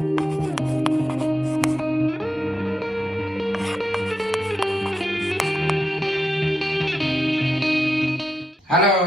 Halo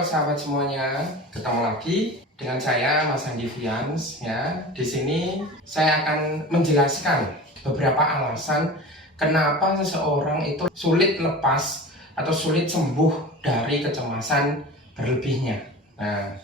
sahabat semuanya, ketemu lagi dengan saya Mas Andi Fians ya. Di sini saya akan menjelaskan beberapa alasan kenapa seseorang itu sulit lepas atau sulit sembuh dari kecemasan berlebihnya. Nah,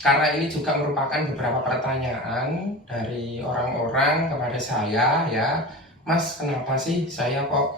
karena ini juga merupakan beberapa pertanyaan dari orang-orang kepada saya ya, Mas, kenapa sih saya kok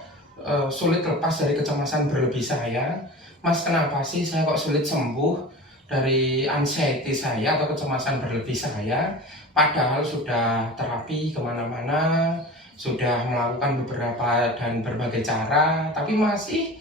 sulit lepas dari kecemasan berlebih saya? Mas, kenapa sih saya kok sulit sembuh dari anxiety saya atau kecemasan berlebih saya? Padahal sudah terapi kemana-mana, sudah melakukan beberapa dan berbagai cara, tapi masih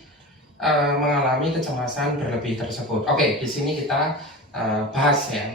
mengalami kecemasan berlebih tersebut. Oke, di sini kita bahas ya.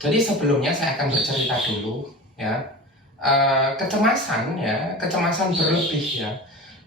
Jadi sebelumnya saya akan bercerita dulu ya. Kecemasan ya, kecemasan berlebih ya.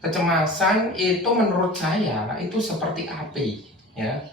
Kecemasan itu menurut saya itu seperti api ya,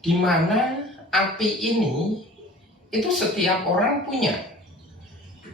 dimana api ini itu setiap orang punya,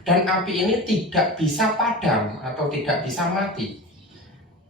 dan api ini tidak bisa padam atau tidak bisa mati.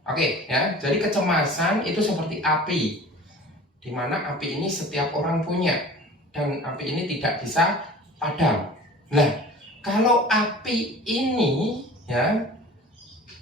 Oke ya, jadi kecemasan itu seperti api, dimana api ini setiap orang punya dan api ini tidak bisa padam. Nah, kalau api ini ya,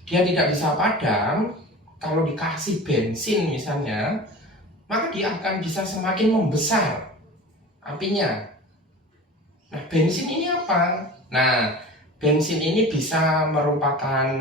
dia tidak bisa padam, kalau dikasih bensin misalnya, maka dia akan bisa semakin membesar apinya. Nah, bensin ini apa? Nah, bensin ini bisa merupakan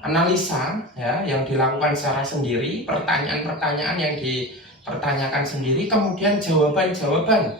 analisa ya, yang dilakukan secara sendiri, pertanyaan-pertanyaan yang dipertanyakan sendiri, kemudian jawaban-jawaban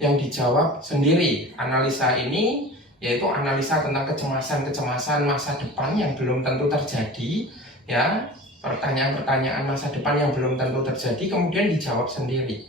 yang dijawab sendiri. Analisa ini yaitu analisa tentang kecemasan-kecemasan masa depan yang belum tentu terjadi ya, pertanyaan-pertanyaan masa depan yang belum tentu terjadi kemudian dijawab sendiri.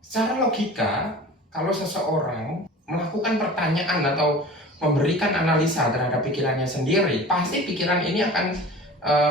Secara logika, kalau seseorang melakukan pertanyaan atau memberikan analisa terhadap pikirannya sendiri, pasti pikiran ini akan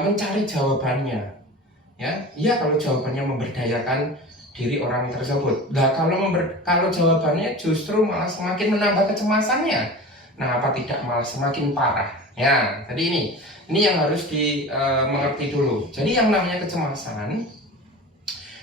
mencari jawabannya ya, kalau jawabannya memberdayakan diri orang tersebut. Nah, kalau jawabannya justru malah semakin menambah kecemasannya, nah apa tidak malah semakin parah ya. Jadi ini yang harus dimengerti dulu. Jadi yang namanya kecemasan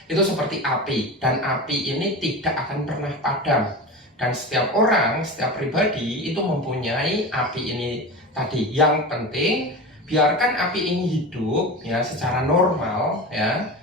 itu seperti api, dan api ini tidak akan pernah padam, dan setiap orang, setiap pribadi itu mempunyai api ini tadi. Yang penting biarkan api ini hidup ya secara normal ya,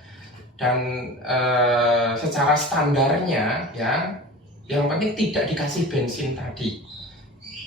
dan secara standarnya ya, yang penting tidak dikasih bensin tadi.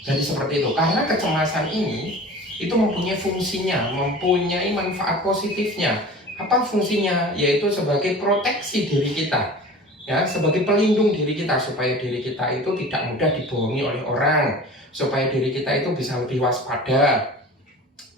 Jadi seperti itu. Karena kecemasan ini itu mempunyai fungsinya, mempunyai manfaat positifnya. Apa fungsinya? Yaitu sebagai proteksi diri kita ya, sebagai pelindung diri kita, supaya diri kita itu tidak mudah dibohongi oleh orang, supaya diri kita itu bisa lebih waspada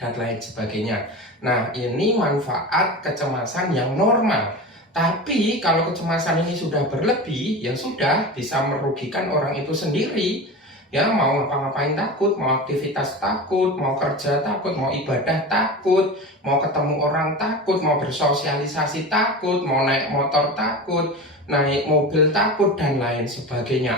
dan lain sebagainya. Nah, ini manfaat kecemasan yang normal. Tapi kalau kecemasan ini sudah berlebih, ya sudah bisa merugikan orang itu sendiri. Ya, mau ngapa-ngapain takut, mau aktivitas takut, mau kerja takut, mau ibadah takut, mau ketemu orang takut, mau bersosialisasi takut, mau naik motor takut, naik mobil takut, dan lain sebagainya.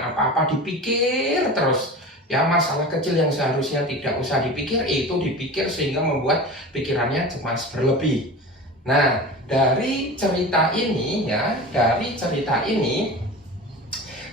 Apa-apa dipikir terus. Ya, masalah kecil yang seharusnya tidak usah dipikir, itu dipikir sehingga membuat pikirannya cemas berlebih. Nah, dari cerita ini ya,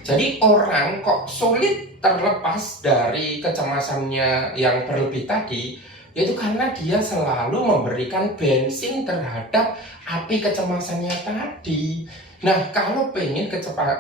jadi orang kok sulit terlepas dari kecemasannya yang berlebih tadi, yaitu karena dia selalu memberikan bensin terhadap api kecemasannya tadi. Nah, kalau pengen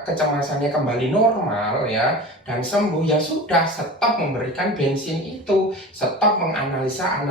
kecemasannya kembali normal ya dan sembuh, ya sudah, stop memberikan bensin itu, stop menganalisa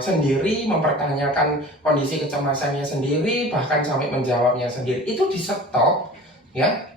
sendiri, mempertanyakan kondisi kecemasannya sendiri, bahkan sampai menjawabnya sendiri. Itu di stop ya.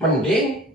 Mending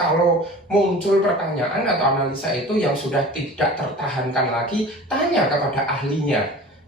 kalau muncul pertanyaan atau analisa itu yang sudah tidak tertahankan lagi, tanya kepada ahlinya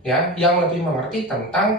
ya, yang lebih mengerti tentang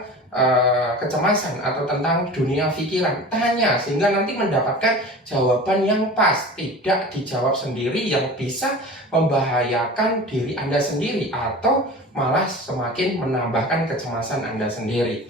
kecemasan atau tentang dunia pikiran. Tanya sehingga nanti mendapatkan jawaban yang pas, tidak dijawab sendiri yang bisa membahayakan diri Anda sendiri atau malah semakin menambahkan kecemasan Anda sendiri.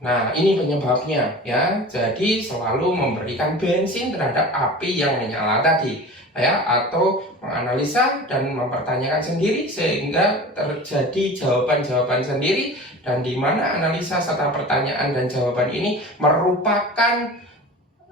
Nah, ini penyebabnya ya. Jadi selalu memberikan bensin terhadap api yang menyala tadi. ya, atau menganalisa dan mempertanyakan sendiri sehingga terjadi jawaban-jawaban sendiri, dan di mana analisa serta pertanyaan dan jawaban ini merupakan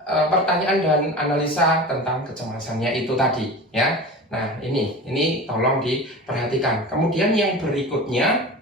pertanyaan dan analisa tentang kecemasannya itu tadi, ya. Nah, ini tolong diperhatikan. Kemudian yang berikutnya,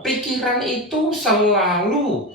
pikiran itu selalu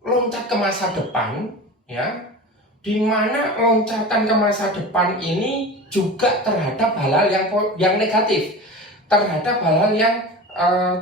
loncat ke masa depan, ya, di mana loncatan ke masa depan ini juga terhadap hal-hal yang negatif, terhadap hal-hal yang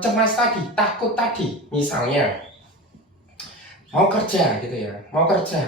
cemas tadi, takut tadi. Misalnya mau kerja gitu ya, mau kerja,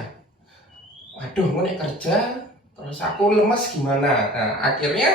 waduh mau kerja terus aku lemes gimana. Nah, akhirnya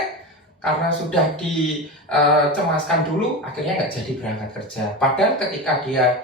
karena sudah dicemaskan dulu, akhirnya nggak jadi berangkat kerja. Padahal ketika dia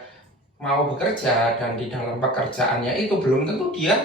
mau bekerja dan di dalam pekerjaannya itu belum tentu dia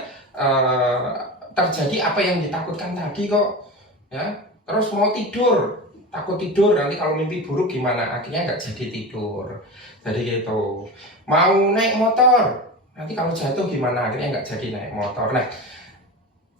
terjadi apa yang ditakutkan tadi kok, ya. Terus mau tidur, takut tidur, nanti kalau mimpi buruk gimana, akhirnya nggak jadi tidur. Jadi gitu. Mau naik motor, nanti kalau jatuh gimana, akhirnya nggak jadi naik motor. Nah,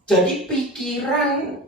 jadi pikiran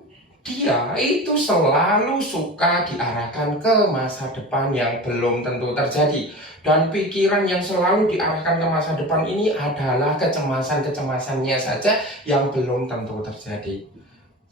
dia itu selalu suka diarahkan ke masa depan yang belum tentu terjadi. Dan pikiran yang selalu diarahkan ke masa depan ini adalah kecemasan-kecemasannya saja yang belum tentu terjadi.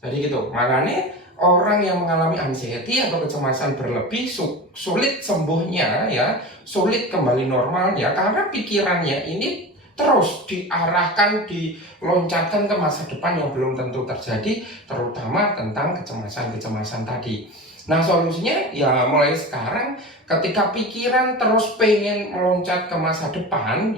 Jadi gitu, makanya orang yang mengalami anxiety atau kecemasan berlebih sulit sembuhnya, ya, sulit kembali normalnya, karena pikirannya ini terus diarahkan, diloncatkan ke masa depan yang belum tentu terjadi, terutama tentang kecemasan-kecemasan tadi. Nah, solusinya ya mulai sekarang, ketika pikiran terus pengen meloncat ke masa depan,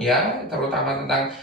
ya, terutama tentang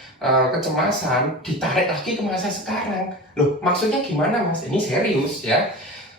kecemasan, ditarik lagi ke masa sekarang. Loh, maksudnya gimana, Mas? Ini serius, ya.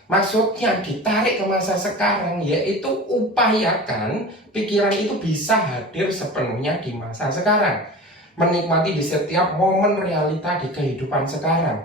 Maksudnya ditarik ke masa sekarang, yaitu upayakan pikiran itu bisa hadir sepenuhnya di masa sekarang, menikmati di setiap momen realita di kehidupan sekarang,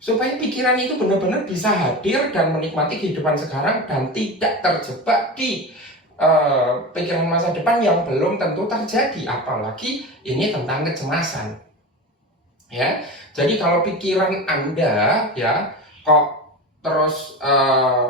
supaya pikiran itu benar-benar bisa hadir dan menikmati kehidupan sekarang dan tidak terjebak di pikiran masa depan yang belum tentu terjadi, apalagi ini tentang kecemasan, ya. Jadi kalau pikiran Anda, ya, kok terus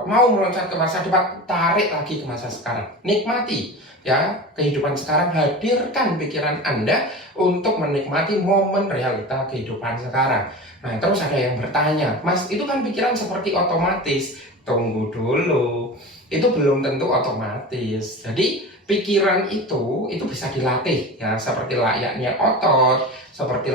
mau meloncat ke masa depan, tarik lagi ke masa sekarang, nikmati, ya, kehidupan sekarang, hadirkan pikiran Anda untuk menikmati momen realita kehidupan sekarang. Nah, terus ada yang bertanya, Mas, itu kan pikiran seperti otomatis. Tunggu dulu, itu belum tentu otomatis. Jadi pikiran itu bisa dilatih, ya, seperti layaknya otot, seperti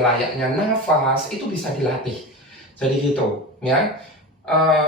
layaknya nafas, itu bisa dilatih. Jadi gitu, ya.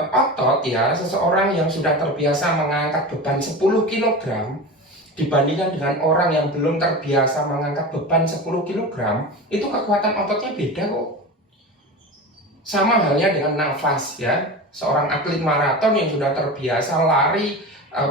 Otot, ya, seseorang yang sudah terbiasa mengangkat beban 10 kg dibandingkan dengan orang yang belum terbiasa mengangkat beban 10 kg, itu kekuatan ototnya beda kok. Sama halnya dengan nafas, ya. Seorang atlet maraton yang sudah terbiasa lari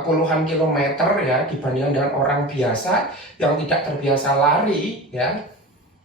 puluhan kilometer, ya, dibandingkan dengan orang biasa yang tidak terbiasa lari, ya,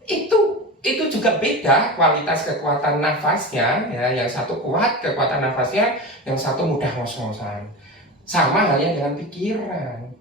itu juga beda kualitas kekuatan nafasnya, ya. Yang satu kuat kekuatan nafasnya, yang satu mudah ngos-ngosan. Sama halnya dengan pikiran.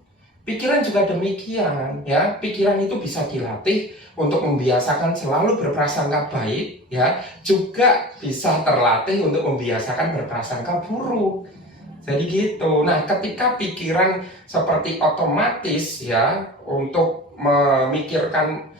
Pikiran juga demikian, ya. Pikiran itu bisa dilatih untuk membiasakan selalu berprasangka baik, ya. Juga bisa terlatih untuk membiasakan berprasangka buruk. Jadi gitu. Nah, ketika pikiran seperti otomatis, ya, untuk memikirkan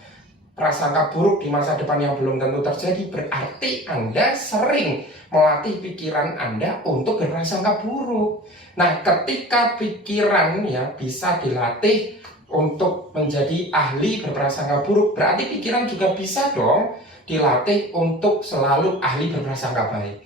prasangka buruk di masa depan yang belum tentu terjadi, berarti Anda sering melatih pikiran Anda untuk berprasangka buruk. Nah, ketika pikiran, ya, bisa dilatih untuk menjadi ahli berprasangka buruk, berarti pikiran juga bisa dong dilatih untuk selalu ahli berprasangka baik.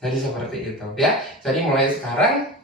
Jadi seperti itu, ya. Jadi mulai sekarang,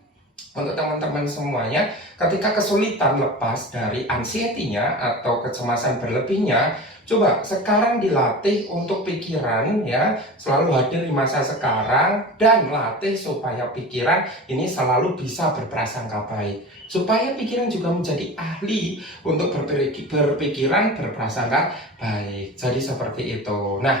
untuk teman-teman semuanya, ketika kesulitan lepas dari anxiety-nya atau kecemasan berlebihnya, coba sekarang dilatih untuk pikiran, ya, selalu hadir di masa sekarang, dan latih supaya pikiran ini selalu bisa berprasangka baik, supaya pikiran juga menjadi ahli untuk berpikiran berprasangka baik. Jadi seperti itu. Nah,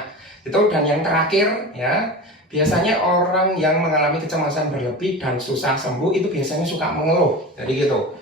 itu. Dan yang terakhir, ya, biasanya orang yang mengalami kecemasan berlebih dan susah sembuh itu biasanya suka mengeluh. Jadi gitu.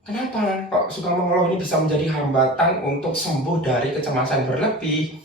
Kenapa kok suka mengeluh? Ini bisa menjadi hambatan untuk sembuh dari kecemasan berlebih.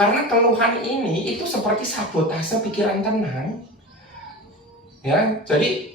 Karena keluhan ini itu seperti sabotase pikiran tenang. Ya, jadi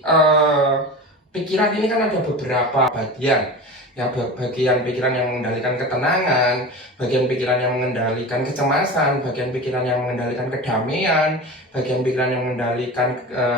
pikiran ini kan ada beberapa bagian. Ya, bagian pikiran yang mengendalikan ketenangan, bagian pikiran yang mengendalikan kecemasan, bagian pikiran yang mengendalikan kedamaian, bagian pikiran yang mengendalikan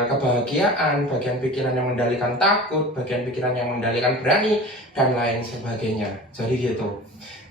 kebahagiaan, bagian pikiran yang mengendalikan takut, bagian pikiran yang mengendalikan berani, dan lain sebagainya. Jadi gitu.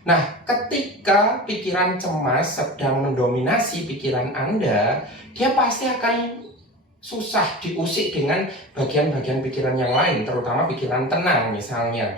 Nah, ketika pikiran cemas sedang mendominasi pikiran Anda, dia pasti akan susah diusik dengan bagian-bagian pikiran yang lain, terutama pikiran tenang misalnya.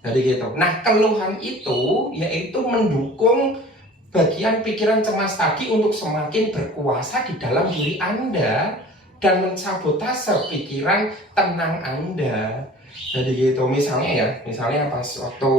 Jadi gitu. Nah, keluhan itu yaitu mendukung bagian pikiran cemas tadi untuk semakin berkuasa di dalam diri Anda dan mensabotase pikiran tenang Anda. Jadi gitu. Misalnya pas waktu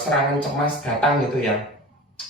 serangan cemas datang gitu ya.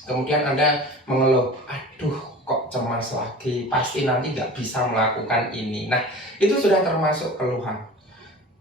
Kemudian Anda mengeluh, aduh kok cemas lagi, pasti nanti nggak bisa melakukan ini. Nah, itu sudah termasuk keluhan.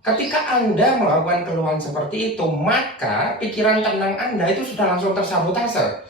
Ketika Anda melakukan keluhan seperti itu, maka pikiran tenang Anda itu sudah langsung tersabotase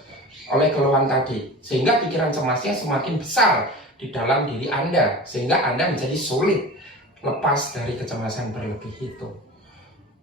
oleh keluhan tadi. Sehingga pikiran cemasnya semakin besar di dalam diri Anda. Sehingga Anda menjadi sulit lepas dari kecemasan berlebih itu.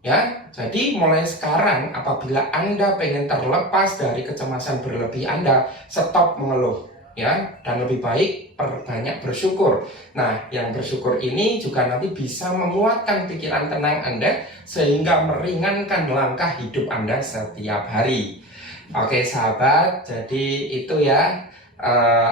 Ya, jadi mulai sekarang apabila Anda pengen terlepas dari kecemasan berlebih Anda, stop mengeluh. Ya, dan lebih baik perbanyak bersyukur. Nah, yang bersyukur ini juga nanti bisa menguatkan pikiran tenang Anda sehingga meringankan langkah hidup Anda setiap hari. Oke sahabat, jadi itu ya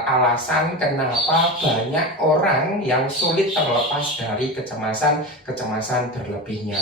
alasan kenapa banyak orang yang sulit terlepas dari kecemasan berlebihnya.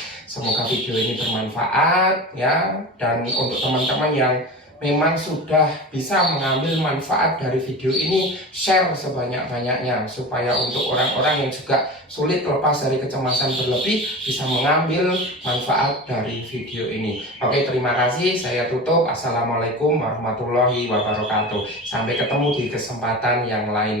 Semoga video ini bermanfaat ya, dan untuk teman-teman yang memang sudah bisa mengambil manfaat dari video ini, share sebanyak-banyaknya supaya untuk orang-orang yang juga sulit lepas dari kecemasan berlebih bisa mengambil manfaat dari video ini. Oke, terima kasih. Saya tutup. Assalamualaikum warahmatullahi wabarakatuh. Sampai ketemu di kesempatan yang lain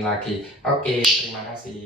lagi. Oke, terima kasih.